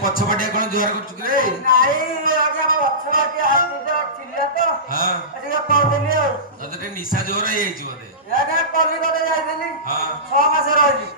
पछपटिया कौन जोर कर चुके रे नहीं आगे पछपटिया हाथी जो छिलिया तो हां एटिका कहदेली हो तते निशा जोर हे छि बोले आगे कलिकता जाइथिली हां 6 मास रहिली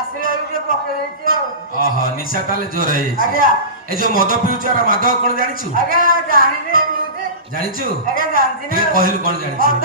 आसिले जे पके देछि आ ओहो निशा ताले जोर हे छि आज्ञा ए जो मद पिउछ रा माधव कोन जानि छु आज्ञा जानिने पिउछे जानि छु आज्ञा जानछि के कहलु कोन जानि छु मद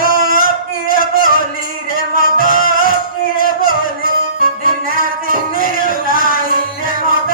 किए बोली रे मद किए बोली दिन दिन लाई रे मद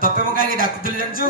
तते म काहे डाकुतले जानछु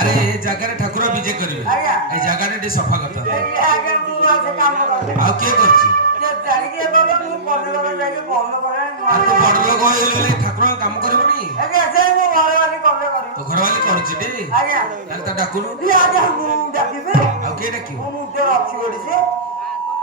अरे ए जगह ठाकुर विजय करिवे ए जगह ने सफा करता आ के करछि आ तो बड़ लोग होइले ठाकुर काम करबनी तो घर वाली करछि टे ताल ता डाकुनु आ के डाकी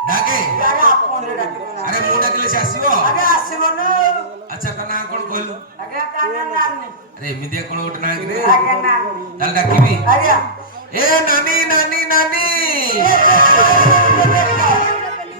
डाके अरे मु डाकले से आसीबो अच्छा ता ना कोन कहलु अरे एमिदिया कोन गोट ना रे ताल डाकीबी ए नानी नानी नानी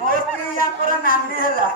मोस्त्री याकर नानी हला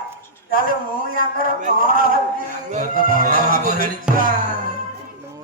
ताले मु याकर कोन हबी तो भलो भाबो जानि छा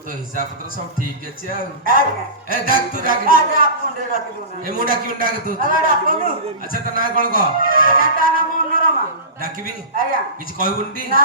तो हिसाब पत्र सब ठीक अछि आ ए डाक तू डाक ए मु डाकी डाक तू अच्छा त ना कोन को ता ना मनोरमा डाकीबी आज्ञा किछ कहबुंडी ना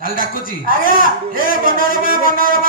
ताल डाकुची आज्ञा ए मनोरमा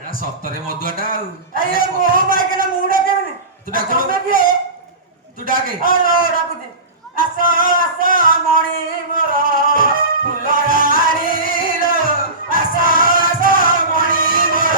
एड़ा सत्तरे मधुआटा ए मोह माइकला मुडा देबनी तू डाकु तू डाके डाकुची आसा आसा मणि मोर फुलरानी रो आसा आसा मणि मोर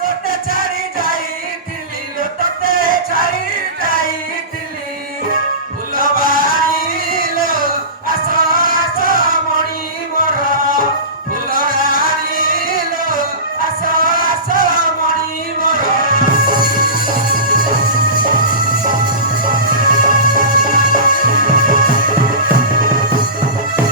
तते छाड़ी जाई दिल्ली लो तते छाड़ी जाई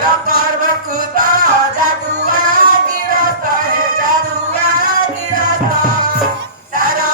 तोरा पर्वत ता जादुआ गिरता है जादुआ गिरता तारा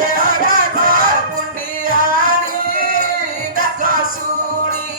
देहरा घर कुंडियानी देखो सुनी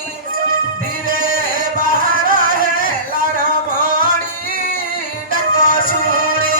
धीरे बाहर है लड़मणी देखो सुनी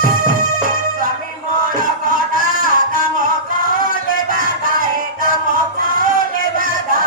स्वामी मोर गधा काम कोले बाधा हे काम कोले बाधा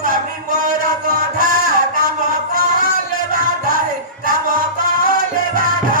स्वामी मोर गधा काम कोले बाधा हे काम कोले बाधा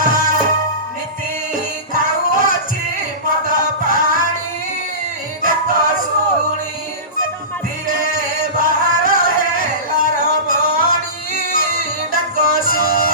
नीति खाऊची पद पाणी देखो सुनी धीरे बाहर है लड़मणी देखो सुनी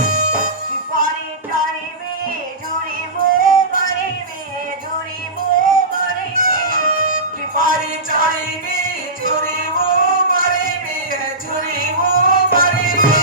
किपरि चढ़िबे झुरी मु मरिबे झुरी मु मरिबे किपरि चढ़िबी झुरी मु मरिबी झुरी मु मरिबी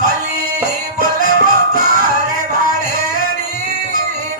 खाली बोले मो तारे भाड़ेनी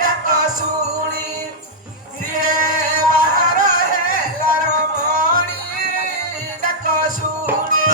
देखो सुनी धीरे बाहर है लड़मणी देखो सुनी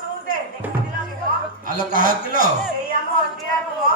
सुनते देखिला कि आलो कहा किलो सेई हम हटिया को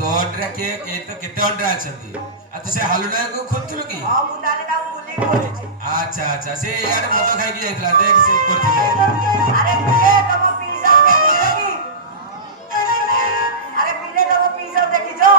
तो अंडरा के तो केते अंडरा अछती आ तो से हालुना को खोलथुल की हां मुंडाले ता बुली बोलछि अच्छा अच्छा से यार मत खाई की जाइतला देख से करथुल अरे पिले तम पिज्जा देखिलो कि अरे पिले तम पिज्जा देखिछो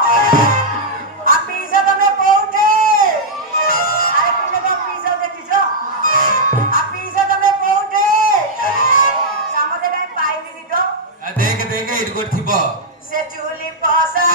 आ पिज्जा तमे कोठे अरे पिले तम पिज्जा देखिछो आ पिज्जा तमे कोठे सामते काई पाइली दी तो देख देख इट करथिबो से चूली पासा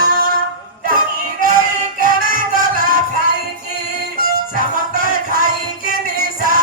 ताकी गई कणे गला खाई की समतर खाई की निशा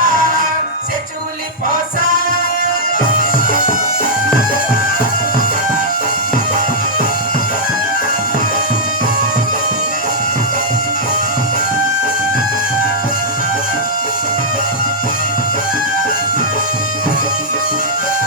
से चूली फसा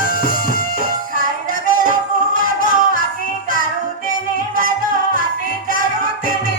खाई लगे कुमा गो आकी कारू तेने बागो आकी कारू तेने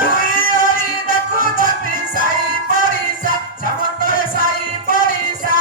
तुई ओरी देखु जति साई पड़िसा समतर साई पड़िसा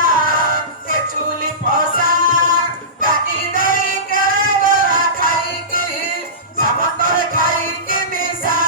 से चूली फसा काटी नहीं करे गला खाई की समतर खाई की निशा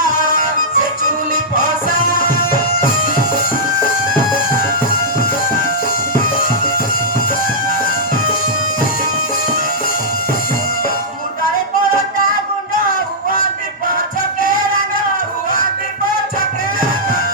से चूली फसा मुटारे कोलता गुंडा हुआ दीपा छके रंगा हुआ दीपा छके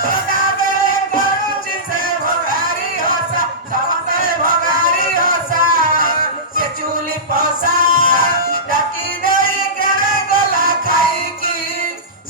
सदा बेले करूची से भगारी होसा समतर भगारी होसा से चूली फसा डाकी नहीं करे गला खाई की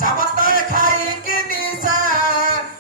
समतर खाई की निशा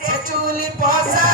से चूली फसा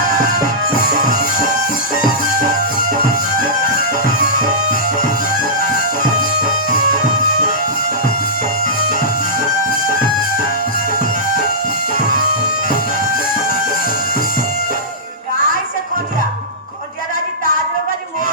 गाय से खोजिया खोजिया राजी ताज लोग जी मोर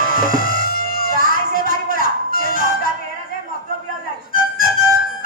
गाय से बारी पड़ा से नौका लेना से मतलब भी आ जाए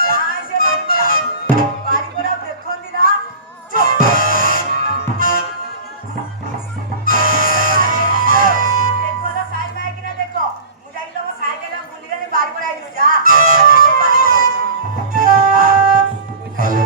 गाय से बारी पड़ा देखो दी ना चुप देखो तो साइड में कि ना देखो मुझे तो वो साइड में भूल गए बारी पड़ा ही जा हेलो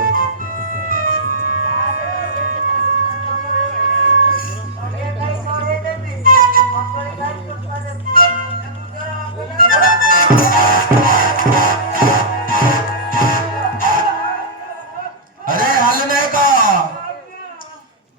अरे हाल नहीं का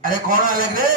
अरे कौन अलग रे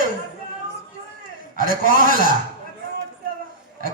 अरे कौन हला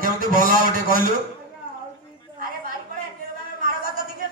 केमती भला गोटे कहलु अरे बारी पड़ा एते मारो बात दिखे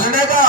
हालू ने का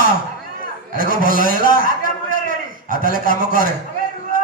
अरे को भलो हैला आगे पूरा रेडी आ ताले काम करे अरे रुआ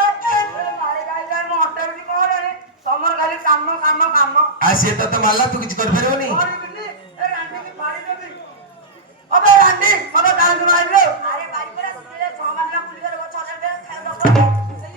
मारे गाइला मो हटे भी करे रे समर खाली काम काम काम आ से तो मारला तू किछ कर फेरबनी ए रांडी की फाड़ी देबी अबे रांडी मतो डांस मार लो अरे बारी पर सुने 6 मारला पुलिस रे 6000 दे खाए दो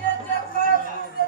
ये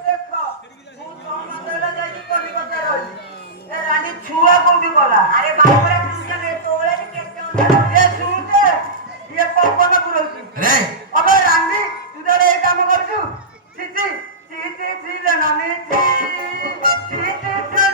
देखो तू 6 मारला जाई कोनी बता रही ए रांडी छुआ कोंडी बोला अरे बारी पर पुलिस रे तोळे रे केते ये सुनते ये पप्पन पुरौती रे अबे रांडी तू तो ए काम करछु सीसी सीसी लेनाने सीसी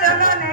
लेनाने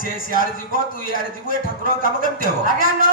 से सियाड़े जीव तू यारे जीव ए ठाकुर काम केमते हो आज्ञा नो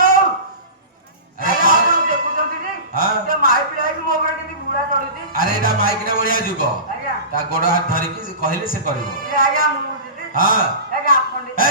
अरे आपण देखुचंती नी हां ते माई पिलाई की मोबाइल केती बुढ़ा चढुती अरे एटा माइक ने बढ़िया जुग आज्ञा ता गोड़ हाथ धरि के कहले से करबो ए आज्ञा मु दीदी हां आज्ञा आपण ए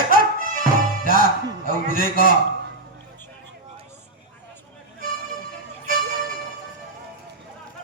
जा अब बुझे को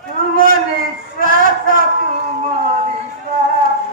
तुमने श्वास तुमने श्वास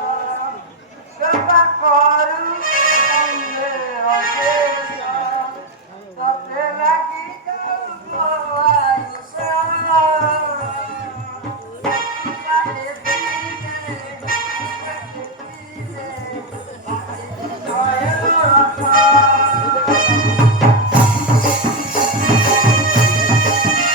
सपा करू संगे अकेसा सते लागी तो आयुषा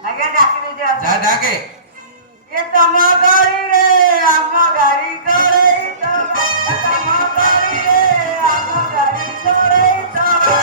ଆଜ୍ଞା ଡାକି ଦେଇଦିଅ ଯା ଡାକେ ଏ ତମ ଗାଡ଼ି ରେ ଆମ ଗାଡ଼ି କରେଇ ଦବା ତମ ଗାଡ଼ି ରେ ଆମ ଗାଡ଼ି କରେଇ ଦବା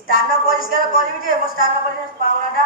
ସ୍ଥାନ ପରିଷ୍କାର କରିବି ଯେ ମୋ ସ୍ଥାନ ପରିଷ୍କାର ପାଉଣାଟା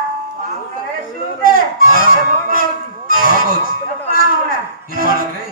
ପାଉଣା କି କଣ ରେ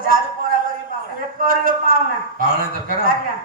ଝାଡୁ ପଣା କରିବି ପାଉଣା ପାଉଣା ଦରକାର ଆଜ୍ଞା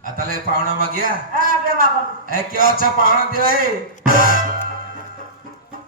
ଆଉ ତାହେଲେ ପାଉଣା ମାଗିଆ ଆଜ୍ଞା ମାଗନ୍ତୁ ଏ କିଏ ଅଛ ପାଉଣା ଦିଅ ଏ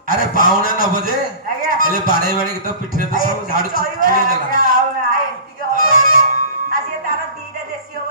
ଆରେ ପାଉଣା ନବ ଯେ ଆଜ୍ଞା ହେଲେ ବାଡେଇ ବାଡେଇ ତ ପିଠିରେ ତ ସବୁ ଝାଡୁ ଛିଡେଇ ଦେଲା ତାର ଦିଟା ଦେଶୀ ହବ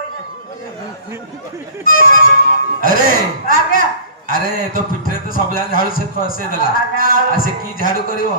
ଆରେ ଆଜ୍ଞା ଆରେ ତ ପିଠିରେ ତ ସବୁ ଝାଡୁ ସେ ଖସେଇ ଦେଲା ଆଉ ସେ କି ଝାଡୁ କରିବ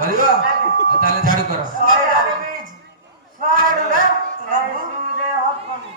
କରିବ ତାହେଲେ ଝାଡୁ କର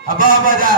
ହବ ହବ ଯା